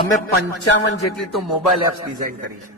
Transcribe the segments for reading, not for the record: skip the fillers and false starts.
અમે 55 જેટલી તો મોબાઈલ એપ્સ ડિઝાઇન કરી છે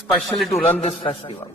specially two run this festival.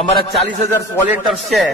અમારા 40,000 વોલેન્ટિયર્સ છે.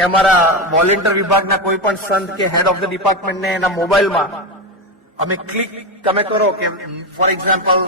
એ અમારા વોલેન્ટિયર વિભાગના કોઈ પણ સંત કે હેડ ઓફ ધ ડિપાર્ટમેન્ટ ને એના મોબાઈલમાં અમે ક્લિક તમે કરો કે for example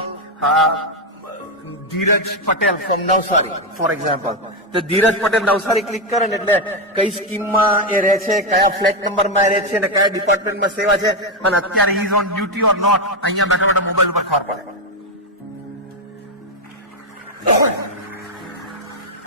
Dhiraj Patel from Navsari for example, તો ધીરજ પટેલ નવસારી ક્લિક કરે ને એટલે કઈ સ્કીમમાં એ રહે છે, કયા ફ્લેટ નંબરમાં રહે છે, અને કયા ડિપાર્ટમેન્ટમાં સેવા છે, અને અત્યારે is on duty or not, અહીંયા બેઠા બેઠા મોબાઈલ પર ખબર પડે.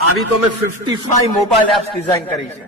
આવી તો મેં 55 મોબાઈલ એપ્સ ડિઝાઇન કરી છે.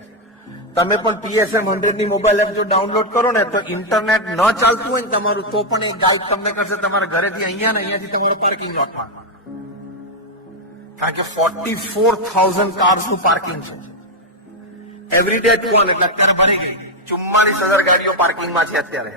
તમે પણ PSM 100 ની મોબાઈલ એપ જો ડાઉનલોડ કરો ને તો ઇન્ટરનેટ ન ચાલતું હોય ને તમારું તો પણ એ ગાઈડ તમને કરશે તમારા ઘરેથી અહીંયા ને અહીંયાથી તમારા પાર્કિંગ લોટમાં. કારણ કે 44,000 કાર્સનું પાર્કિંગ છે. એવરી ડે 1 એટલે અત્યારે ભરી ગઈ 44,000 ગાડીઓ પાર્કિંગમાં છે અત્યારે.